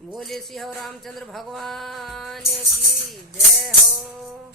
बोले सिंह रामचंद्र भगवान की जय हो।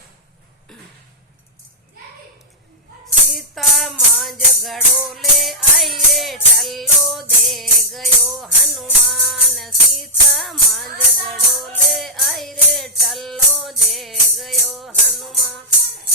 सीता मांझ गड़ोले आई रे टल्लो दे गयो हनुमान। सीता मांझ गड़ोले आई रे टल्लो दे गयो हनुमान।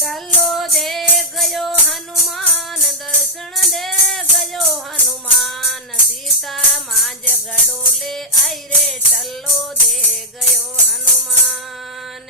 टल्लो दे गयो हनुमान दर्शन दे गयो हनुमान। सीता मांझ गड़ोले आई रे टल्लो दे गयो हनुमान।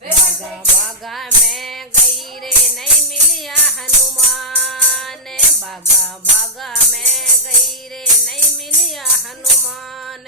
बागा बागा में गई रे नहीं मिलिया हनुमान। बागा बागा में गई रे नहीं मिलिया हनुमान।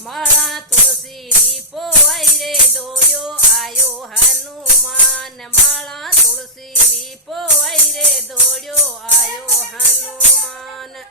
माला तुलसी पोवाई रे दोयो आयो हनुमान। माला तुलसी पोवाई रे दोयो आयो हनुमान।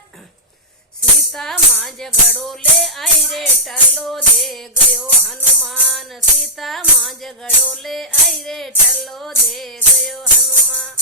सीता मांझ गड़ोले आई रे टल्लो दे गयो हनुमान। सीता मांझ गड़ोले आई रे टल्लो दे गयो हनुमान।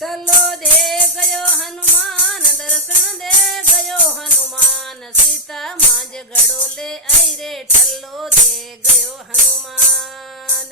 टल्लो दे गयो हनुमान दर्शन दे गयो हनुमान। सीता मांझ गड़ोले आई रे टल्लो दे गयो हनुमान।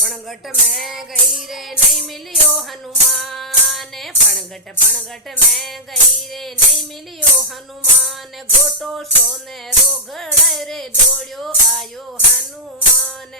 पणगट में गई रे नहीं मिलियो हनुमान। पणगट में गई रे नहीं मिलियो हनुमान। गोटो सोने रोगड़ रे दौड़ो आयो हनुमान।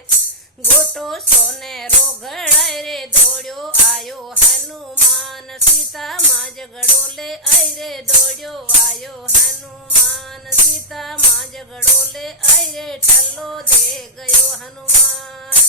गोटो सोने रोगड़ रे दौड़ो आयो हनुमान। सीता मांझ गड़ोले आई रे दौड़ो आयो हनुमान। सीता मांझ गड़ोले आई रे टल्लो दे गयो हनुमान।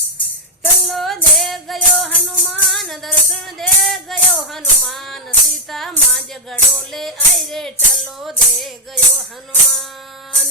टल्लो दे गयो हनुमान दर्शन दे गयो हनुमान। सीता मांझ गड़ोले आई रे टल्लो दे गयो हनुमान।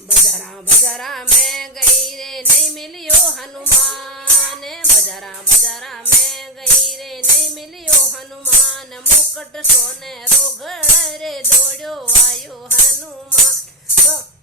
बजारा में गई रे नहीं मिलियो हनुमान। बजारा में गई रे नहीं मिलियो हनुमान। मुकुट सोने रोगड़ रे दौड़ो आयो हनुमान।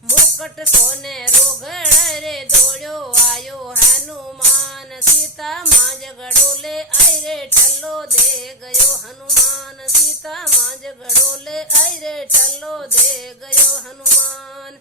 मुकुट सोने रोगड़ रे दौड़ो आयो हनुमान। सीता मांझ गड़ोले आई रे टल्लो दे गयो हनुमान। सीता मांझ गड़ोले आई रे टल्लो दे गयो हनुमान।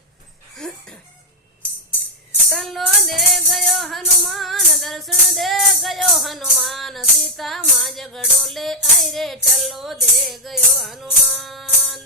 टल्लो दे गयो हनुमान दर्शन दे गयो हनुमान। सीता मांझ गड़ोले आई रे टल्लो दे गयो हनुमान।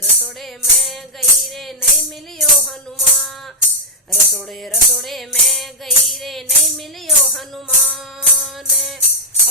रसोड़े में गई रे नहीं मिलियो हनुमान। रसोड़े में गई रे नहीं मिलियो हनुमान।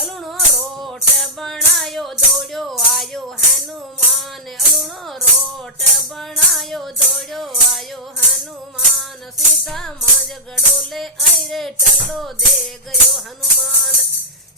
अलूणो रोट बनायो दौड़ो आयो हनुमान। अलूणो रोट बनायो दौड़ो आयो हनुमान। सीता मांझ गड़ोले आई रे टल्लो दे गयो हनुमान।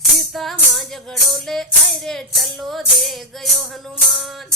सीता मांझ गड़ोले आई रे टल्लो दे गयो हनुमान।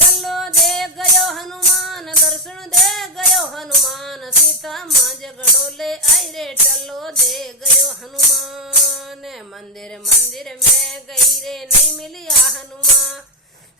टल्लो दे गयो हनुमान दर्शन दे गयो हनुमान। सीता मांझ गड़ोले आई रे टल्लो दे गयो हनुमान। मंदिर में गई रे नहीं मिलिया हनुमान।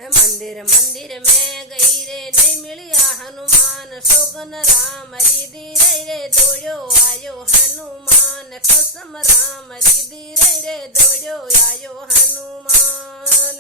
मंदिर में गई रे नहीं मिलिया हनुमान। सोगन राम रिदी रे दौड़ो आयो हनुमान। कसम राम रिदी रे दौड़ो आयो हनुमान।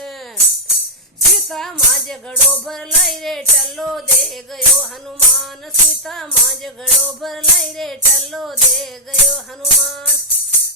सीता मांझ गड़ो भर लाई रे टल्लो दे गयो हनुमान। सीता मांझ गड़ो भर लाई रे टल्लो दे गयो हनुमान।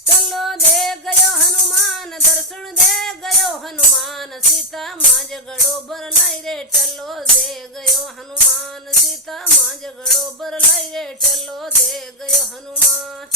टल्लो दे गयो हनुमान दर्शन दे गयो हनुमान। सीता मांझ गड़ो भर लाई रे टल्लो दे गयो हनुमान। सीता मांझ गड़ो भर लाई रे टल्लो दे गयो हनुमान।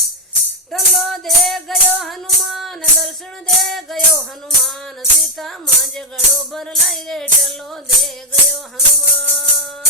टल्लो दे गयो हनुमान दर्शन दे गयो हनुमान। सीता मांझ गड़ो भर लाई रे टल्लो दे गयो हनुमान।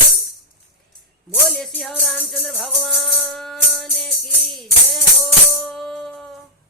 बोले सिंह रामचंद्र भगवान की जय हो।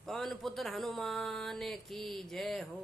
पवन पुत्र हनुमान की जय हो।